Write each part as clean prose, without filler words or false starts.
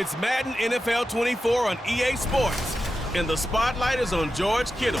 It's Madden NFL 24 on EA Sports, and the spotlight is on George Kittle.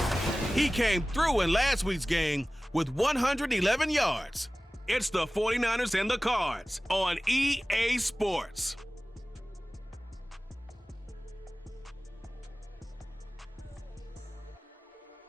He came through in last week's game with 111 yards. It's the 49ers and the Cards on EA Sports.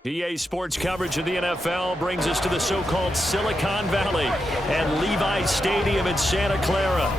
EA Sports coverage of the NFL brings us to the so-called Silicon Valley and Levi's Stadium in Santa Clara.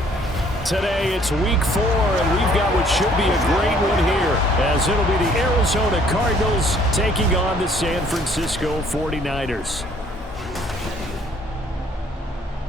Today, it's week 4, and we've got what should be a great one here, as it'll be the Arizona Cardinals taking on the San Francisco 49ers.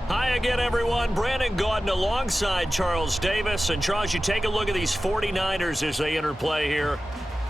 Hi again, everyone. Brandon Gaudin alongside Charles Davis. And, Charles, you take a look at these 49ers as they enter play here.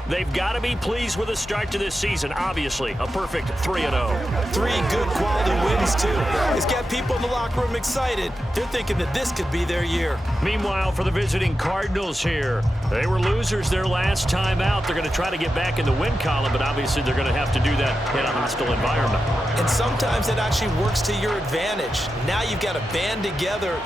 They've got to be pleased with the start to this season. Obviously, a perfect 3-0. 3 good quality wins, too. It's got people in the locker room excited. They're thinking that this could be their year. Meanwhile, for the visiting Cardinals here, they were losers their last time out. They're going to try to get back in the win column, but obviously they're going to have to do that in a hostile environment. And sometimes it actually works to your advantage. Now you've got to band together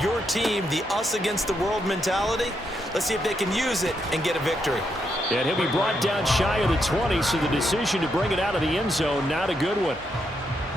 your team, the us against the world mentality. Let's see if they can use it and get a victory. And he'll be brought down shy of the 20, so the decision to bring it out of the end zone, not a good one.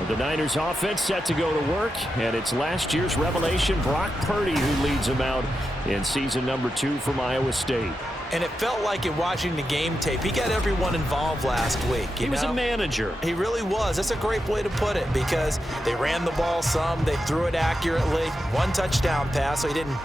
The Niners offense set to go to work, and it's last year's revelation, Brock Purdy, who leads them out in season number 2 from Iowa State. And it felt like in watching the game tape, he got everyone involved last week. He was a manager. He really was. That's a great way to put it, because they ran the ball some, they threw it accurately, 1 touchdown pass, so he didn't,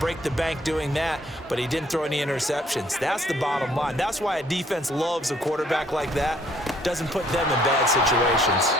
break the bank doing that, but he didn't throw any interceptions. That's the bottom line. That's why a defense loves a quarterback like that. Doesn't put them in bad situations.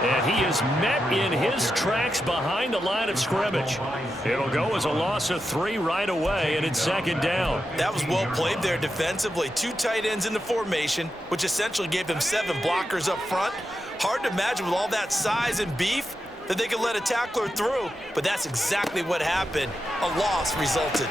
And he is met in his tracks behind the line of scrimmage. It'll go as a loss of 3 right away, and it's second down. That was well played there defensively. 2 tight ends in the formation, which essentially gave them 7 blockers up front. Hard to imagine with all that size and beef that they could let a tackler through, but that's exactly what happened. A loss resulted.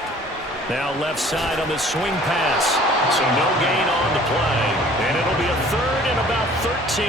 Now left side on the swing pass. So no gain on the play. And it'll be a 3rd and about 13.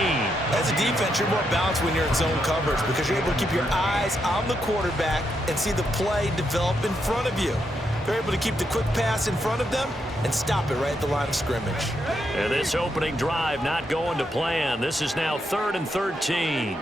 As a defense, you're more balanced when you're in zone coverage because you're able to keep your eyes on the quarterback and see the play develop in front of you. They're able to keep the quick pass in front of them and stop it right at the line of scrimmage. And this opening drive not going to plan. This is now 3rd and 13.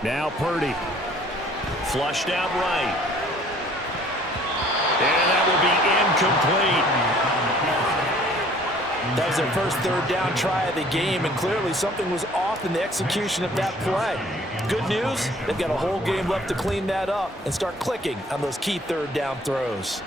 Now Purdy. Flushed out right. And that will be incomplete. That was their first 3rd down try of the game, and clearly something was off in the execution of that play. Good news, they've got a whole game left to clean that up and start clicking on those key 3rd down throws.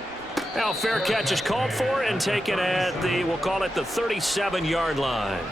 Now fair catch is called for and taken at the, we'll call it the 37-yard line.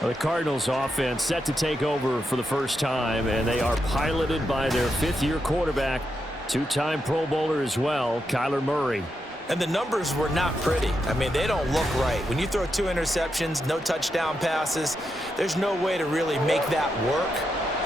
Well, the Cardinals offense set to take over for the first time, and they are piloted by their 5th-year quarterback, 2-time Pro Bowler as well, Kyler Murray. And the numbers were not pretty. I mean, they don't look right. When you throw 2 interceptions, no touchdown passes, there's no way to really make that work.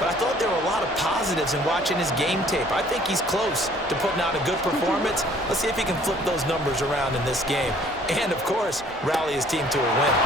But I thought there were a lot of positives in watching his game tape. I think he's close to putting out a good performance. Let's see if he can flip those numbers around in this game. And, of course, rally his team to a win.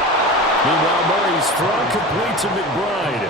Meanwhile, Murray's throw complete to McBride.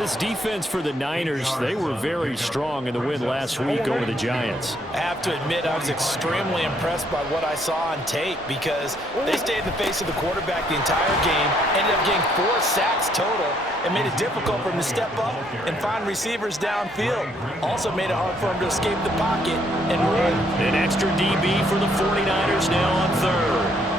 This defense for the Niners, they were very strong in the win last week over the Giants. I have to admit, I was extremely impressed by what I saw on tape because they stayed in the face of the quarterback the entire game, ended up getting 4 sacks total, and made it difficult for him to step up and find receivers downfield. Also made it hard for him to escape the pocket and run. An extra DB for the 49ers now on 3rd.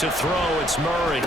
To throw, it's Murray.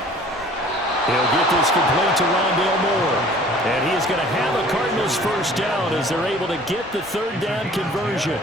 He'll get this complete to Rondale Moore. And he is going to have a Cardinals first down as they're able to get the 3rd down conversion.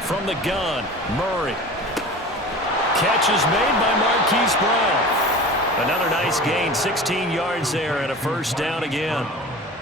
From the gun, Murray. Catch is made by Marquise Brown. Another nice gain, 16 yards there and a first down again.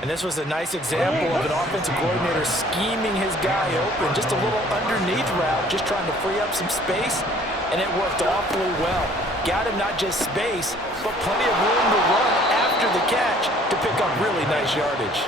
And this was a nice example of an offensive coordinator scheming his guy open. Just a little underneath route, just trying to free up some space, and it worked awfully well. Got him not just space, but plenty of room to run after the catch to pick up really nice yardage.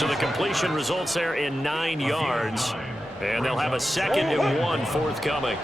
So the completion results there in 9 yards, and they'll have a 2nd and 1 forthcoming.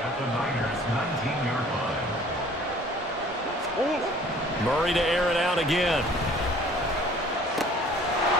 Murray to air it out again.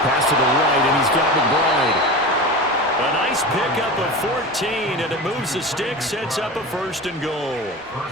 Pass to the right, and he's got McBride. A nice pickup of 14, and it moves the stick, sets up a 1st and goal.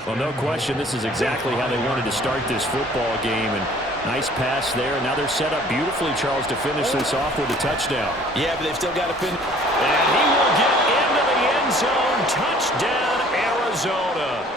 Well, no question, this is exactly how they wanted to start this football game. And nice pass there. Now they're set up beautifully, Charles, to finish this off with a touchdown. Yeah, but they've still got to finish. And he will get into the end zone. Touchdown, Arizona.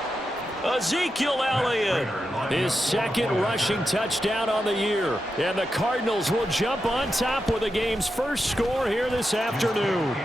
Ezekiel Elliott, his 2nd rushing touchdown on the year. And the Cardinals will jump on top with the game's first score here this afternoon.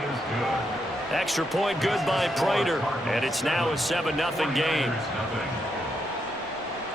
Extra point good by Prater. And it's now a 7-0 game.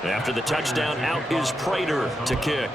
After the touchdown, out is Prater to kick.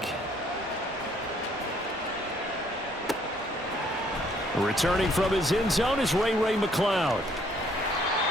Returning from his end zone is Ray McCloud.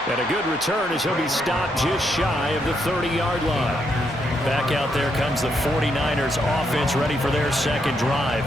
And a good return as he'll be stopped just shy of the 30-yard line. Back out there comes the 49ers offense ready for their 2nd drive.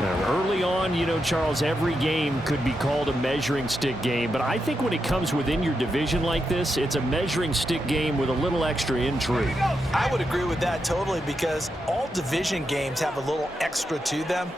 Now, early on, you know, Charles, every game could be called a measuring stick game. But I think when it comes within your division like this, it's a measuring stick game with a little extra intrigue. I would agree with that totally because all division games have a little extra to them.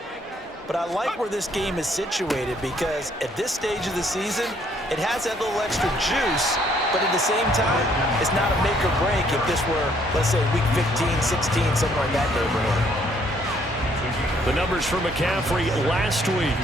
But I like where this game is situated because at this stage of the season, it has that little extra juice, but at the same time, it's not a make or break if this were, let's say, week 15, 16, somewhere in that neighborhood. The numbers for McCaffrey last week.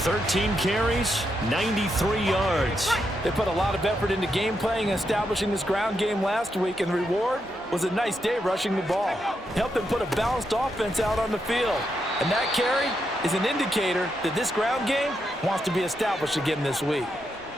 13 carries, 93 yards. They put a lot of effort into game playing and establishing this ground game last week, and the reward was a nice day rushing the ball. Helped them put a balanced offense out on the field. And that carry is an indicator that this ground game wants to be established again this week.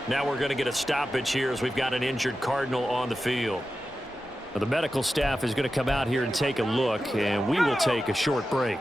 Now we're going to get a stoppage here as we've got an injured Cardinal on the field. Now the medical staff is going to come out here and take a look, and we will take a short break.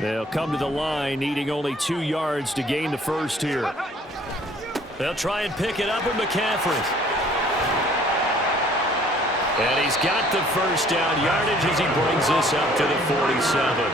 They'll come to the line needing only 2 yards to gain the first here. They'll try and pick it up with McCaffrey. And he's got the first down yardage as he brings this up to the 47.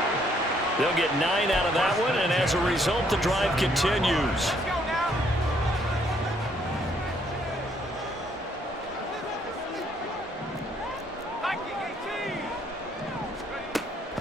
They'll get 9 out of that one, and as a result, the drive continues.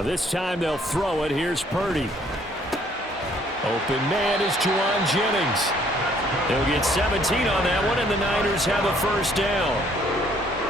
This time they'll throw it. Here's Purdy. Open man is Juwan Jennings. They'll get 17 on that one, and the Niners have a first down.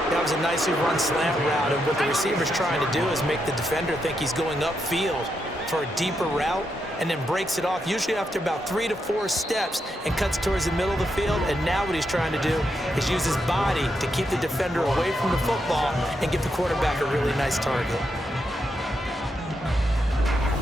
That was a nicely run slant route, and what the receiver's trying to do is make the defender think he's going upfield for a deeper route, and then breaks it off, usually after about 3 to 4 steps, and cuts towards the middle of the field. And now what he's trying to do is use his body to keep the defender away from the football and give the quarterback a really nice target.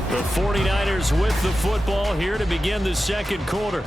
The 49ers with the football here to begin the second quarter,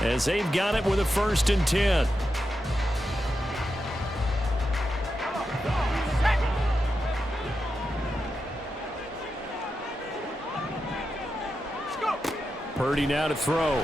as they've got it with a 1st and 10. Purdy now to throw.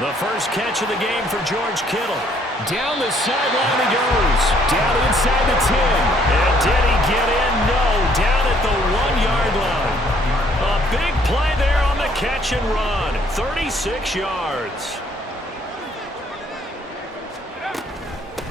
The first catch of the game for George Kittle. Down the sideline he goes. Down inside the 10. And did he get in? No. Down at the 1-yard line. A big play there on the catch and run. 36 yards.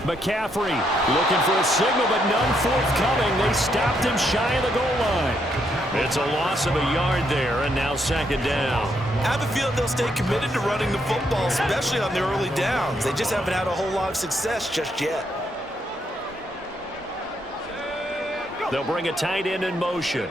McCaffrey looking for a signal, but none forthcoming. They stopped him shy of the goal line. It's a loss of a yard there, and now 2nd down. I have a feeling they'll stay committed to running the football, especially on the early downs. They just haven't had a whole lot of success just yet. They'll bring a tight end in motion.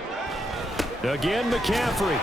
Again, McCaffrey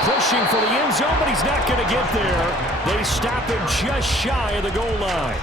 pushing for the end zone, but he's not going to get there. They stop him just shy of the goal line.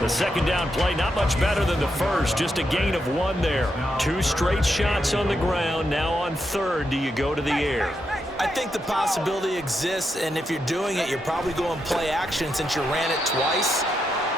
The 2nd down play, not much better than the first, just a gain of 1 there. 2 straight shots on the ground. Now on 3rd, do you go to the air? I think the possibility exists, and if you're doing it, you're probably going play action since you ran it twice.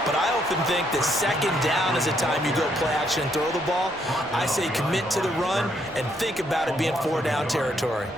But I often think that 2nd down is the time you go play action and throw the ball. I say commit to the run and think about it being 4-down territory.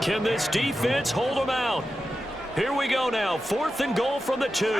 Can this defense hold them out? Here we go now. 4th and goal from the 2.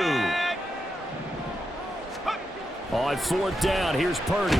On 4th down, here's Purdy.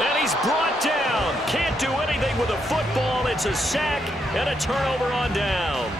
And he's brought down. Can't do anything with a football. It's a sack and a turnover on downs.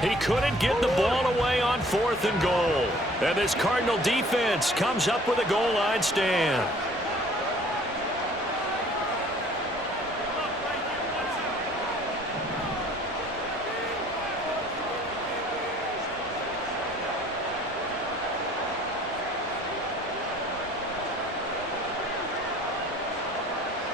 He couldn't get the ball away on 4th and goal. And this Cardinal defense comes up with a goal line stand.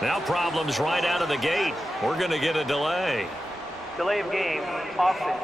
Now problems right out of the gate. We're going to get a delay. Delay of game, offense.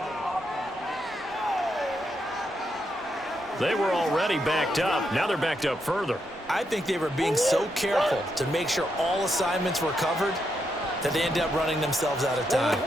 They were already backed up. Now they're backed up further. I think they were being so careful to make sure all assignments were covered that they ended up running themselves out of time.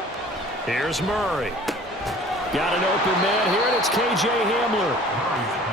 Here's Murray. Got an open man here, and it's K.J. Hamler.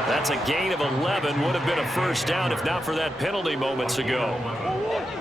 That's a gain of 11. Would have been a first down if not for that penalty moments ago.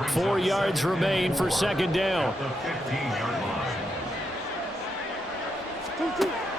4 yards remain for second down.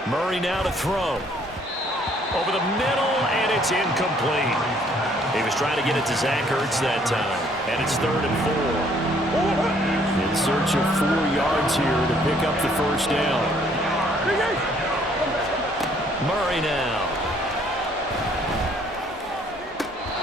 Murray now to throw. Over the middle, and it's incomplete. He was trying to get it to Zach Ertz that time, and it's 3rd and 4. In search of 4 yards here to pick up the first down. Murray now.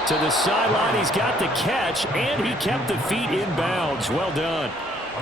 To the sideline, he's got the catch, and he kept the feet in bounds. Well done.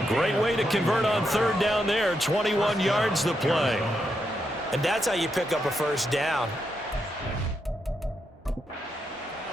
Great way to convert on 3rd down there. 21 yards the play. And that's how you pick up a first down.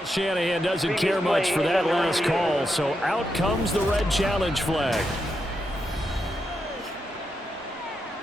Shanahan doesn't care much for that last call, so out comes the red challenge flag.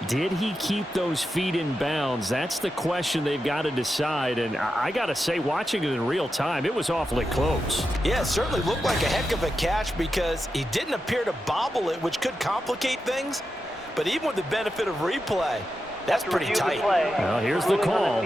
Did he keep those feet in bounds? That's the question they've got to decide, and I got to say, watching it in real time, it was awfully close. Yeah, it certainly looked like a heck of a catch because he didn't appear to bobble it, which could complicate things. But even with the benefit of replay, that's pretty tight. Well, here's the call.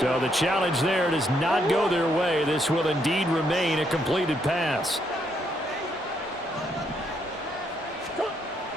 So the challenge there does not go their way. This will indeed remain a completed pass.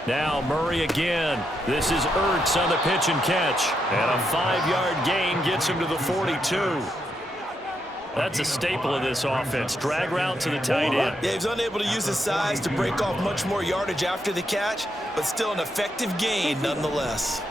Now Murray again. This is Ertz on the pitch and catch. And a 5-yard gain gets him to the 42. That's a staple of this offense. Drag route to the tight end. Yeah, he was unable to use his size to break off much more yardage after the catch, but still an effective gain nonetheless.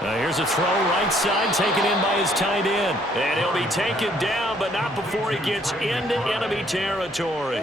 Here's a throw right side taken in by his tight end. And he'll be taken down, but not before he gets into enemy territory.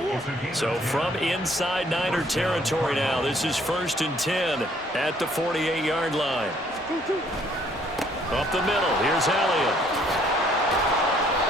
So from inside Niner territory now, this is 1st and 10 at the 48-yard line. Up the middle, here's Elliott.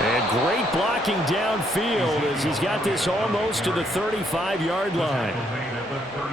And great blocking downfield as he's got this almost to the 35-yard line.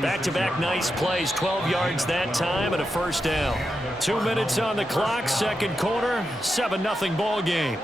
Back-to-back nice plays, 12 yards that time and a first down. 2 minutes on the clock, second quarter, 7-0 ball game.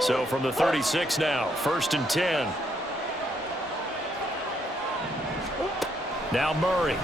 So from the 36 now, 1st and 10. Now Murray.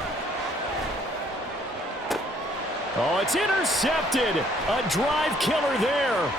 Oh, it's intercepted. A drive killer there.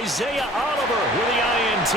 Isaiah Oliver with the INT.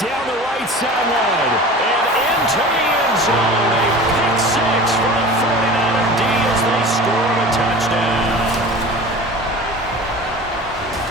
Down the right sideline. And into the end zone. A pick six for the 49er D as they score a touchdown.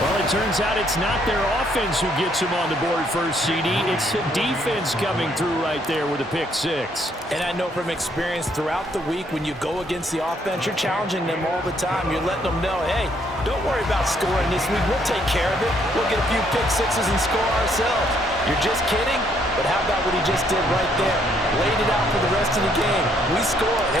Well, it turns out it's not their offense who gets him on the board first, CD. It's the defense coming through right there with a pick six. And I know from experience throughout the week when you go against the offense, you're challenging them all the time. You're letting them know, hey, don't worry about scoring this week. We'll take care of it. We'll get a few pick sixes and score ourselves. You're just kidding? But how about what he just did right there? Laid it out for the rest of the game. We scored. Hey,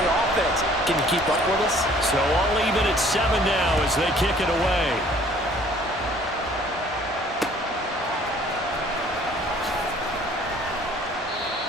offense, can you keep up with us? So all even at 7 now as they kick it away.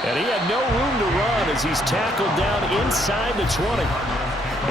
And he had no room to run as he's tackled down inside the 20.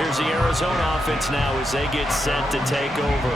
Here's the Arizona offense now as they get set to take over.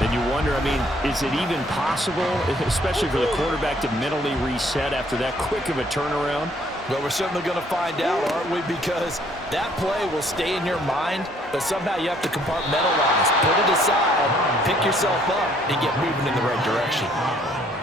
And you wonder, I mean, is it even possible, especially for the quarterback, to mentally reset after that quick of a turnaround? Well, we're certainly going to find out, aren't we? Because that play will stay in your mind, but somehow you have to compartmentalize. Put it aside, pick yourself up, and get moving in the right direction.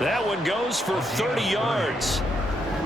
That one goes for 30 yards.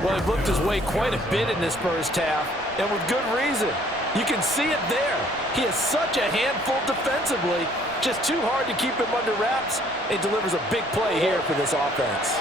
Well, he looked his way quite a bit in this first half, and with good reason. You can see it there. He is such a handful defensively, just too hard to keep him under wraps. It delivers a big play here for this offense.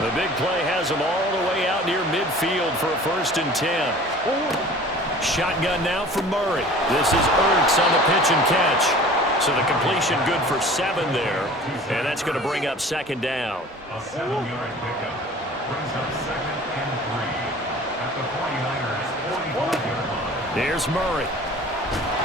The big play has him all the way out near midfield for a 1st and 10. Shotgun now for Murray. This is Ertz on the pitch and catch. So the completion good for 7 there, and that's going to bring up 2nd down. A 7-yard pickup brings up 2nd and 3 at the 49ers 45-yard line. Here's Murray.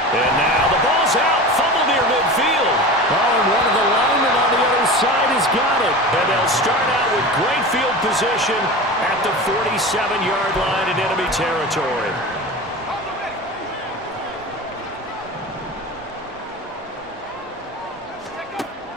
And now the ball's out. Fumble near midfield. Oh, and one of the linemen on the other side has got it. And they'll start out with great field position at the 47-yard line in enemy territory.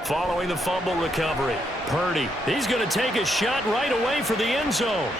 Following the fumble recovery, Purdy. He's going to take a shot right away for the end zone.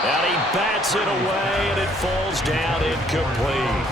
And he bats it away, and it falls down incomplete.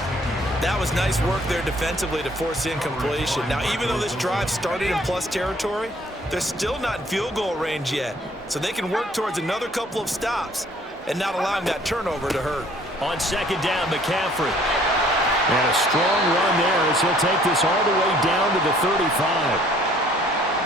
That was nice work there defensively to force incompletion. Now, even though this drive started in plus territory, they're still not in field goal range yet. So they can work towards another couple of stops and not allowing that turnover to hurt. On second down, McCaffrey. And a strong run there as he'll take this all the way down to the 35.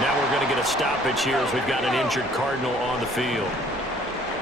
Now we're going to get a stoppage here as we've got an injured Cardinal on the field.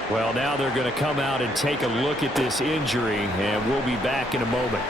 Well, now they're going to come out and take a look at this injury, and we'll be back in a moment.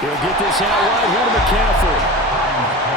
He'll get this out right here to McCaffrey.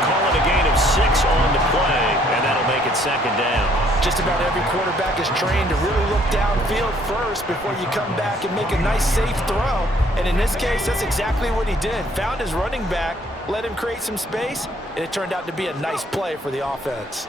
Call it a gain of 6 on the play, and that'll make it second down. Just about every quarterback is trained to really look downfield first before you come back and make a nice, safe throw. And in this case, that's exactly what he did. Found his running back, let him create some space, and it turned out to be a nice play for the offense.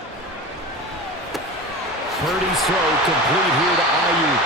Purdy's throw complete here to Ayuk.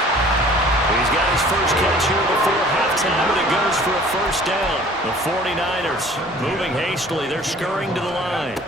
He's got his first catch here before halftime, and it goes for a first down. The 49ers moving hastily. They're scurrying to the line.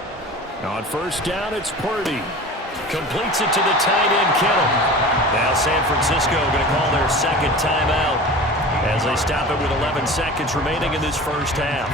On first down, it's Purdy. Completes it to the tight end, Kittle. Now San Francisco going to call their second timeout as they stop it with 11 seconds remaining in this first half.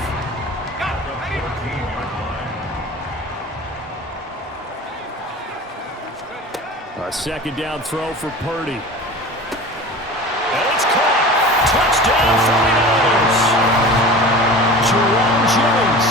A second down throw for Purdy. And it's caught. Touchdown 49ers. Jerome Jennings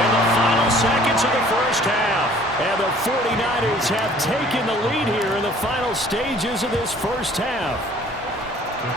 in the final seconds of the first half. And the 49ers have taken the lead here in the final stages of this first half.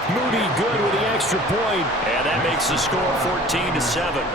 Moody good with the extra point. And that makes the score 14-7.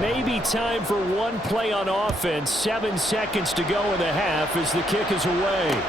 Maybe time for one play on offense. 7 seconds to go in the half as the kick is away.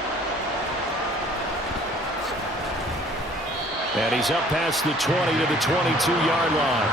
And he's up past the 20 to the 22-yard line.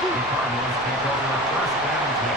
The Cardinals take over first down 10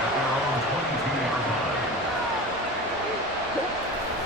at their own 22-yard line.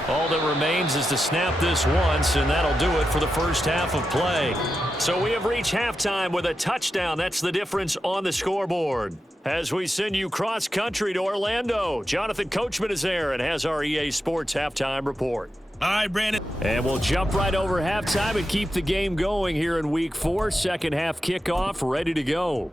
All that remains is to snap this once, and that'll do it for the first half of play. So we have reached halftime with a touchdown. That's the difference on the scoreboard. As we send you cross-country to Orlando, Jonathan Coachman is there and has our EA Sports halftime report. All right, Brandon. And we'll jump right over halftime and keep the game going here in Week 4. Second half kickoff ready to go.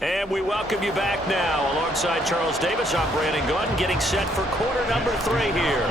And we welcome you back now. Alongside Charles Davis, I'm Brandon Gordon, getting set for quarter number 3 here.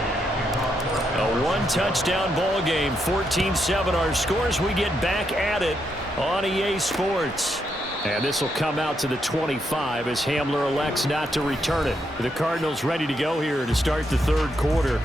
A one-touchdown ball game, 14-7 our scores. We get back at it on EA Sports. And this will come out to the 25 as Hamler elects not to return it. The Cardinals ready to go here to start the third quarter.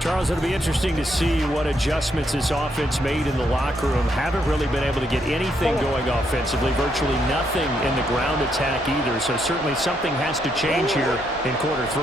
Charles, it'll be interesting to see what adjustments this offense made in the locker room. Haven't really been able to get anything going offensively. Virtually nothing in the ground attack either. So certainly something has to change here in quarter 3.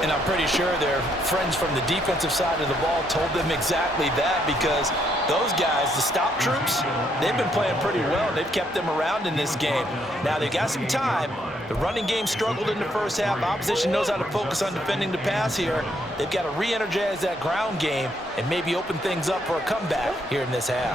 And I'm pretty sure their friends from the defensive side of the ball told them exactly that, because those guys, the stop troops, they've been playing pretty well. They've kept them around in this game. Now they've got some time. The running game struggled in the first half. Opposition knows how to focus on defending the pass here. They've got to re-energize that ground game and maybe open things up for a comeback here in this half.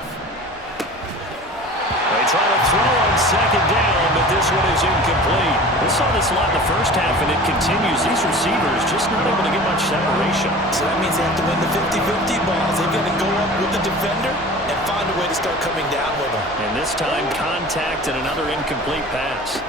They try to throw on second down, but this one is incomplete. We saw this a lot in the first half, and it continues. These receivers just not able to get much separation. So that means they have to win the 50-50 balls. They've got to go up with the defender and find a way to start coming down with them. And this time, contact and another incomplete pass.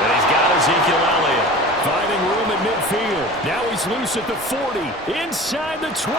And he's got Ezekiel Elliott. Finding room at midfield. Now he's loose at the 40. Inside the 20.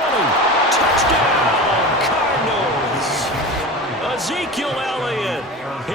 Touchdown, Cardinals. Ezekiel Elliott.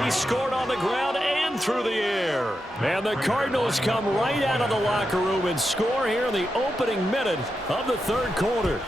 He scored on the ground and through the air. And the Cardinals come right out of the locker room and score here in the opening minute of the third quarter.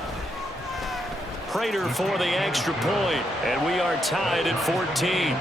Prater for the extra point. And we are tied at 14.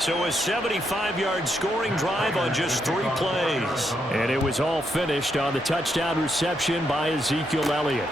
So a 75-yard scoring drive on just 3 plays. And it was all finished on the touchdown reception by Ezekiel Elliott.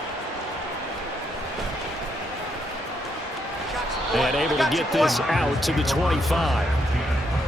And able to get this out to the 25.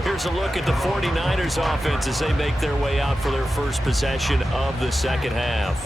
Here's a look at the 49ers offense as they make their way out for their first possession of the second half.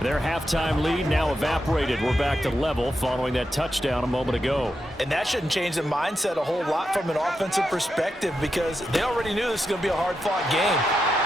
Their halftime lead now evaporated. We're back to level following that touchdown a moment ago. And that shouldn't change the mindset a whole lot from an offensive perspective because they already knew this was going to be a hard-fought game.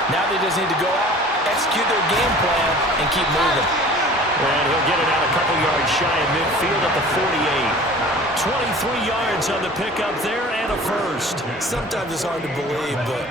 Now they just need to go out, execute their game plan, and keep moving. And he'll get it out a couple yards shy of midfield at the 48. 23 yards on the pickup there and a first. Sometimes it's hard to believe, but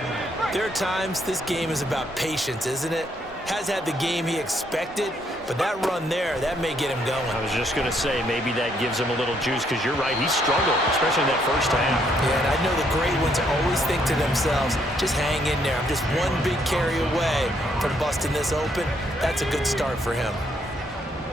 there are times this game is about patience, isn't it? Has had the game he expected, but that run there, that may get him going. I was just going to say, maybe that gives him a little juice because you're right, he struggled, especially in that first half. Yeah, and I know the great ones always think to themselves, just hang in there. I'm just one big carry away from busting this open. That's a good start for him.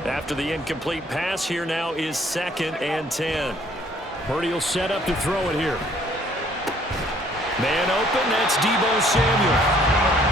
After the incomplete pass, here now is 2nd and 10. Purdy will set up to throw it here. Man open, that's Deebo Samuel.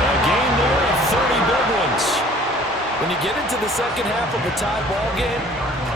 A game there of 30 big ones. When you get into the second half of a tie ball game,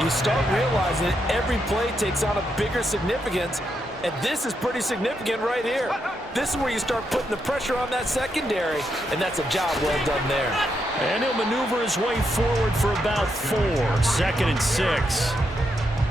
you start realizing that every play takes on a bigger significance, and this is pretty significant right here. This is where you start putting the pressure on that secondary, and that's a job well done there. And he'll maneuver his way forward for about 4. 2nd and 6.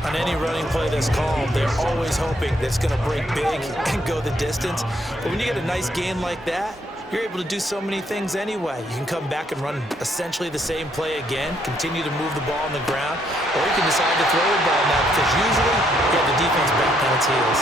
On any running play that's called, they're always hoping that it's going to break big and go the distance. But when you get a nice game like that, you're able to do so many things anyway. You can come back and run essentially the same play again, continue to move the ball on the ground, or you can decide to throw the ball now because usually you have the defense back on its heels.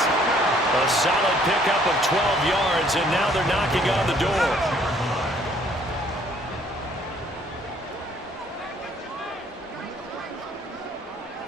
A solid pickup of 12 yards, and now they're knocking on the door.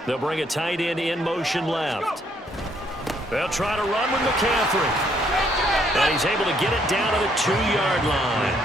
They'll bring a tight end in motion left. They'll try to run with McCaffrey. And he's able to get it down to the 2-yard line.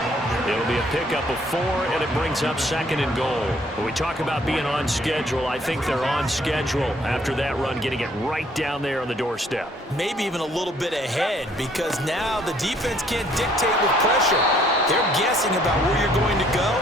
It'll be a pickup of 4, and it brings up 2nd and goal. When we talk about being on schedule, I think they're on schedule after that run, getting it right down there on the doorstep. Maybe even a little bit ahead because now the defense can't dictate with pressure. They're guessing about where you're going to go.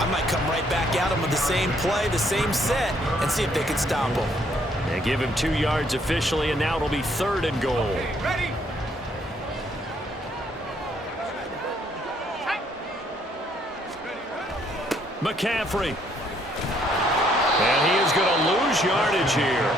I might come right back at them with the same play, the same set, and see if they can stop them. They give him 2 yards officially, and now it'll be 3rd and goal. Ready? McCaffrey. And he is going to lose yardage here.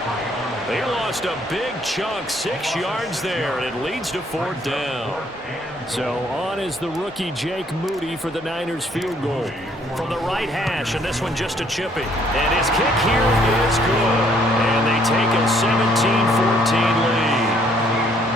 They lost a big chunk, 6 yards there, and it leads to 4th down. So on is the rookie Jake Moody for the Niners field goal. From the right hash, and this one just a chipping. And his kick here is good. And they take a 17-14 lead.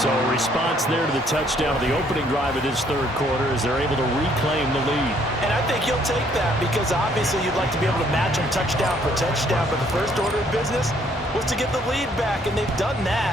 So a response there to the touchdown of the opening drive of this 3rd quarter as they're able to reclaim the lead. And I think he'll take that because obviously you'd like to be able to match him touchdown for touchdown, but the first order of business was to get the lead back, and they've done that.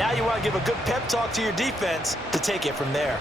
Now you want to give a good pep talk to your defense to take it from there.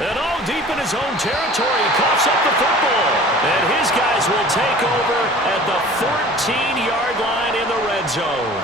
And all deep in his own territory, he coughs up the football. And his guys will take over at the 14-yard line in the red zone.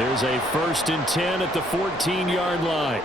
There's a 1st and 10 at the 14-yard line.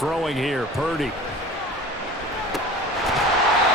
Throwing here, Purdy.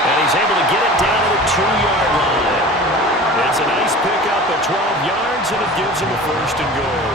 And he's able to get it down to the 2-yard line. It's a nice pickup of 12 yards, and it gives him a 1st and goal.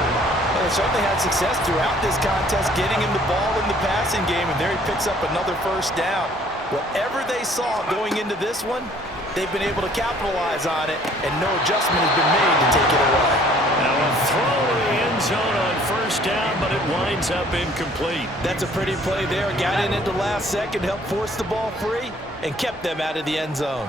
Well, they certainly had success throughout this contest, getting him the ball in the passing game, and there he picks up another 1st down. Whatever they saw going into this one, they've been able to capitalize on it, and no adjustment has been made to take it away. Now a throw in the end zone on 1st down, but it winds up incomplete. That's a pretty play there. Got in at the last second, helped force the ball free, and kept them out of the end zone.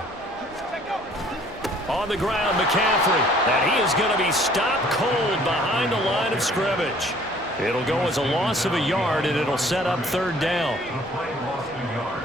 On the ground, McCaffrey. And he is going to be stopped cold behind the line of scrimmage. It'll go as a loss of a yard, and it'll set up 3rd down. The play lost a yard.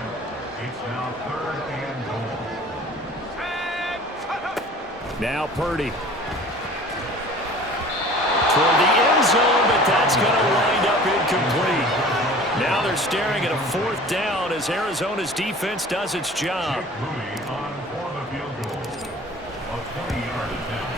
It's now 3rd and goal. Now Purdy. Toward the end zone, but that's going to wind up incomplete. Now they're staring at a 4th down as Arizona's defense does its job. Moody on for the field goal. A 20-yard attempt.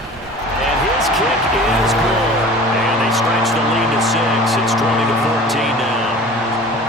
And his kick is good. And they stretch the lead to 6. It's 20-14 now.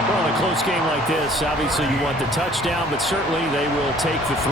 Well, a a close game like this, obviously you want the touchdown, but certainly they will take the 3.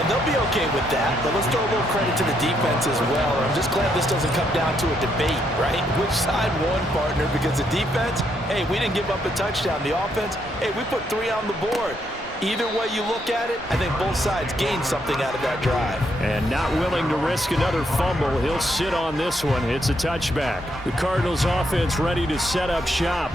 And they'll be okay with that, but let's throw a little credit to the defense as well. I'm just glad this doesn't come down to a debate, right? Which side won, partner? Because the defense, hey, we didn't give up a touchdown. The offense, hey, we put 3 on the board. Either way you look at it, I think both sides gained something out of that drive. And not willing to risk another fumble, he'll sit on this one. It's a touchback. The Cardinals offense ready to set up shop.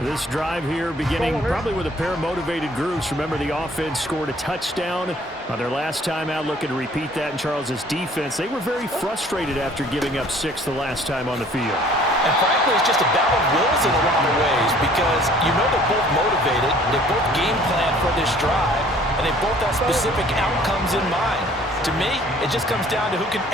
This drive here beginning probably with a pair of motivated groups. Remember, the offense scored a touchdown on their last time out, looking to repeat that in Charles's defense. They were very frustrated after giving up 6 the last time on the field. And frankly, it's just a battle of wills in a lot of ways because you know they're both motivated, they both game plan for this drive, and they both have specific outcomes in mind. To me, it just comes down to who can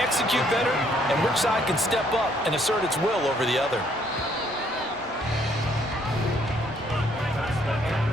execute better and which side can step up and assert its will over the other.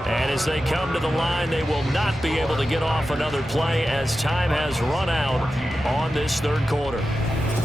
And as they come to the line, they will not be able to get off another play as time has run out on this third quarter.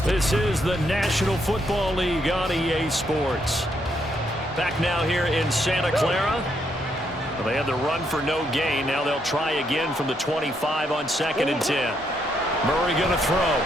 This is the National Football League on EA Sports. Back now here in Santa Clara. Well, they had the run for no gain. Now they'll try again from the 25 on 2nd and 10. Murray going to throw.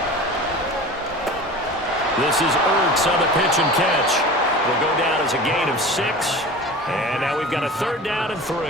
This is Ertz on the pitch and catch. Will go down as a gain of 6. And now we've got a 3rd down and 3.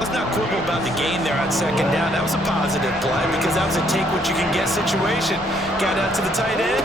Let's not quibble about the gain there on 2nd down. That was a positive play because that was a take-what-you-can-get situation. Got out to the tight end.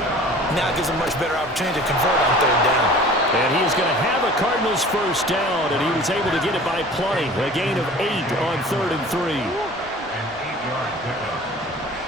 Now it gives a much better opportunity to convert on 3rd down. And he is going to have a Cardinals 1st down, and he was able to get it by plenty. A gain of 8 on 3rd and 3. An 8-yard pickup.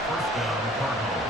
1st down, Cardinals.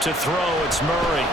To throw, it's Murray.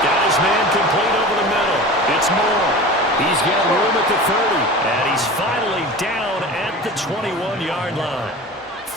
Got his man complete over the middle. It's Moore. He's got room at the 30. And he's finally down at the 21-yard line.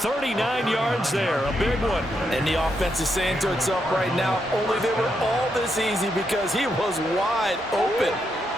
39 yards there, a big one. And the offense is saying to itself right now, only they were all this easy because he was wide open.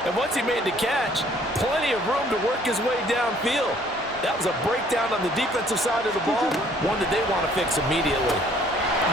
And once he made the catch, plenty of room to work his way downfield. That was a breakdown on the defensive side of the ball, one that they want to fix immediately.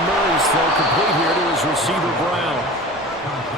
Murray's throw complete here to his receiver, Brown.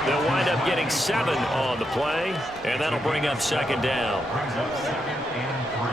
They'll wind up getting 7 on the play, and that'll bring up 2nd down. Brings up 2nd and 3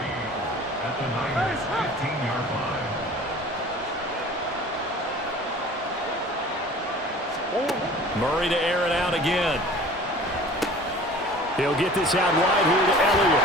at the Niners' 15-yard line. Murray to air it out again. He'll get this out wide here to Elliott.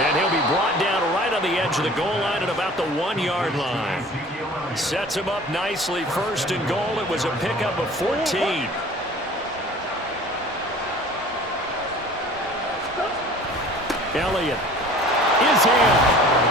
And he'll be brought down right on the edge of the goal line at about the 1-yard line. Sets him up nicely. 1st and goal. It was a pickup of 14. Elliott is in.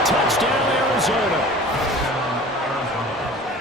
Touchdown, Arizona.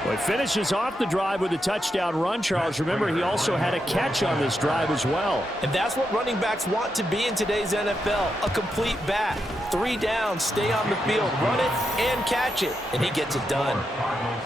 Well, he finishes off the drive with a touchdown run, Charles. Remember, he also had a catch on this drive as well. And that's what running backs want to be in today's NFL, a complete back. 3 downs, stay on the field, run it, and catch it. And he gets it done.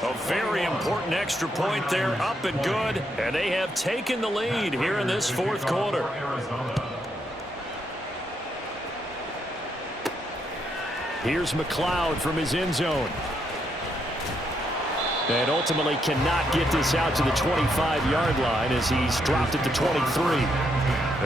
A very important extra point there, up and good. And they have taken the lead here in this 4th quarter. Here's McLeod from his end zone. And ultimately cannot get this out to the 25-yard line as he's dropped at the 23.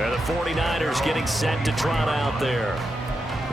And the 49ers getting set to trot out there.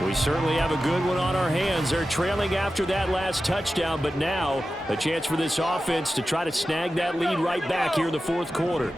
We certainly have a good one on our hands. They're trailing after that last touchdown, but now a chance for this offense to try to snag that lead right back here in the 4th quarter.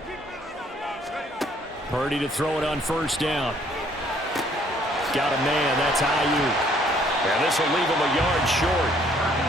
Purdy to throw it on 1st down. Got a man. That's Ayuk. And this will leave him a yard short.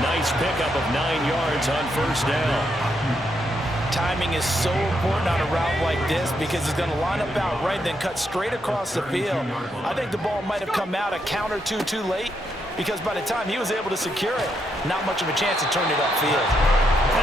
Nice pickup of 9 yards on 1st down. Timing is so important on a route like this because he's going to line up out right, then cut straight across the field. I think the ball might have come out a count or two too late because by the time he was able to secure it, not much of a chance to turn it upfield.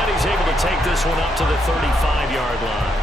And he's able to take this one up to the 35-yard line.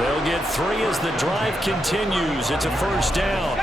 They'll get 3 as the drive continues. It's a 1st down.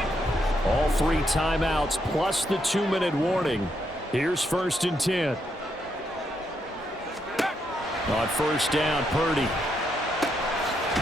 All 3 timeouts plus the 2-minute warning. Here's 1st and 10. On 1st down, Purdy.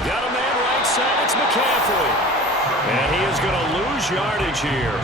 Got a man right side. It's McCaffrey. And he is going to lose yardage here.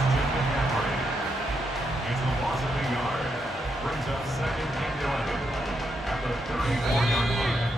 It's a loss of a yard. Brings up 2nd and 11 at the 34-yard line.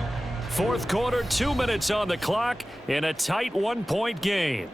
4th quarter, 2 minutes on the clock in a tight 1-point game.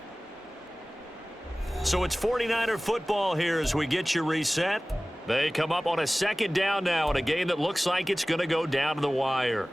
So it's 49er football here as we get you reset. They come up on a second down now in a game that looks like it's going to go down to the wire.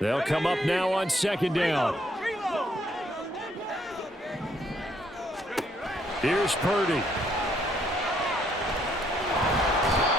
They'll come up now on second down. Here's Purdy.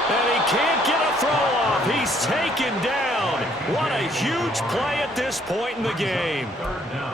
And he can't get a throw off. He's taken down. What a huge play at this point in the game.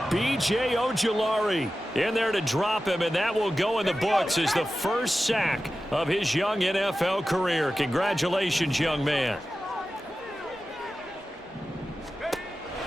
B.J. Ojulari in there to drop him, and that will go in the books as the first sack of his young NFL career. Congratulations, young man.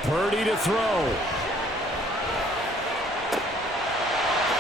Purdy to throw.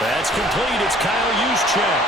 That's complete. It's Kyle Juszczyk.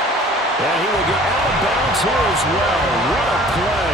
And he will get out of bounds here as well. What a play.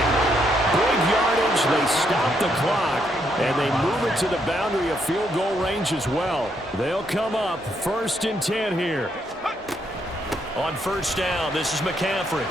Big yardage. They stop the clock, and they move it to the boundary of field goal range as well. They'll come up 1st and 10 here. On first down, this is McCaffrey.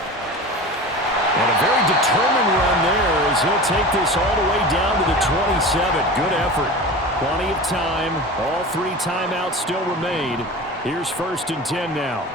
And a very determined run there as he'll take this all the way down to the 27. Good effort. Plenty of time. All 3 timeouts still remain. Here's 1st and 10 now.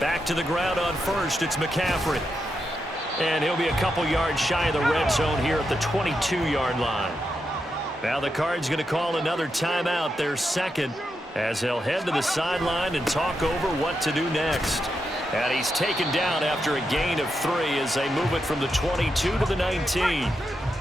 Back to the ground on first. It's McCaffrey. And he'll be a couple yards shy of the red zone here at the 22-yard line. Now the Cards going to call another timeout, their second, as they'll head to the sideline and talk over what to do next. And he's taken down after a gain of 3 as they move it from the 22 to the 19.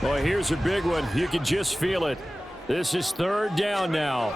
Well, here's a big one. You can just feel it. This is 3rd down now.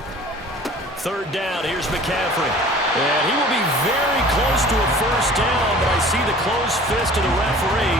3rd down. Here's McCaffrey. And he will be very close to a first down, but I see the closed fist of the referee,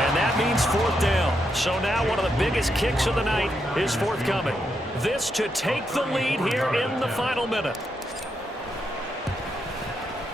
and that means 4th down. So now one of the biggest kicks of the night is forthcoming. This to take the lead here in the final minute.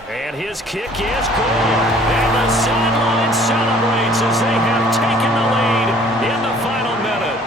And his kick is good. And the sideline celebrates as they have taken the lead in the final minute.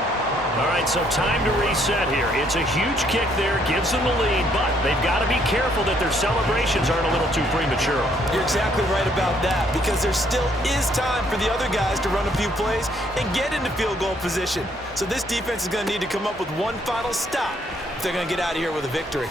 All right, so time to reset here. It's a huge kick there, gives them the lead, but they've got to be careful that their celebrations aren't a little too premature. You're exactly right about that, because there still is time for the other guys to run a few plays and get into field goal position. So this defense is going to need to come up with one final stop if they're going to get out of here with a victory.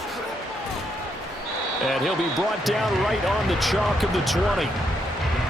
And he'll be brought down right on the chalk of the 20.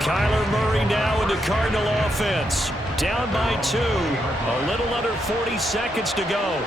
Kyler Murray now in the Cardinal offense. Down by 2. A little under 40 seconds to go.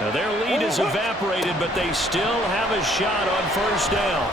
Now their lead is evaporated, but they still have a shot on first down.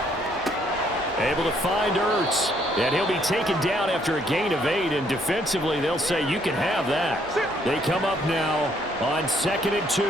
Able to find Ertz. And he'll be taken down after a gain of 8. And defensively, they'll say you can have that. They come up now on 2nd and 2.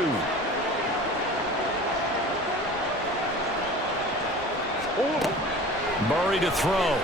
Murray to throw.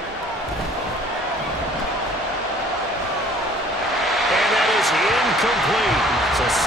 Incomplete. So 17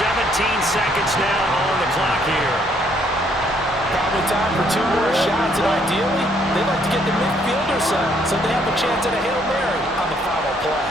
seconds now on the clock here. Probably time for 2 more shots, and ideally, they'd like to get the midfielder set so they have a chance at a Hail Mary on the final play.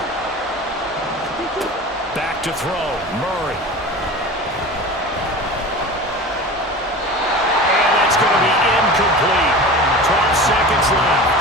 Back to throw. Murray. And that's going to be incomplete. 12 seconds left.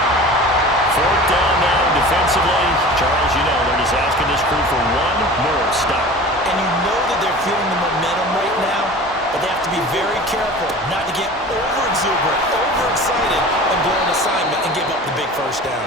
4th down now defensively. Charles, you know, they're just asking this crew for one more stop. And you know that they're feeling the momentum right now, but they have to be very careful not to get over-exuberant, overexcited, and blow an assignment and give up the big first down.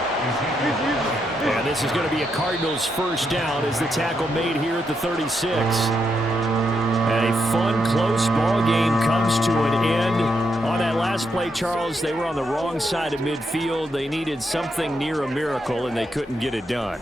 And this is going to be a Cardinals first down as the tackle made here at the 36. And a fun, close ball game comes to an end. On that last play, Charles, they were on the wrong side of midfield. They needed something near a miracle, and they couldn't get it done.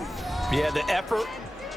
Yeah, the effort,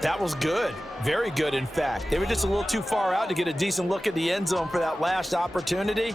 that was good. Very good, in fact. They were just a little too far out to get a decent look at the end zone for that last opportunity.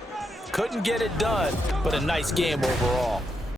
Couldn't get it done, but a nice game overall.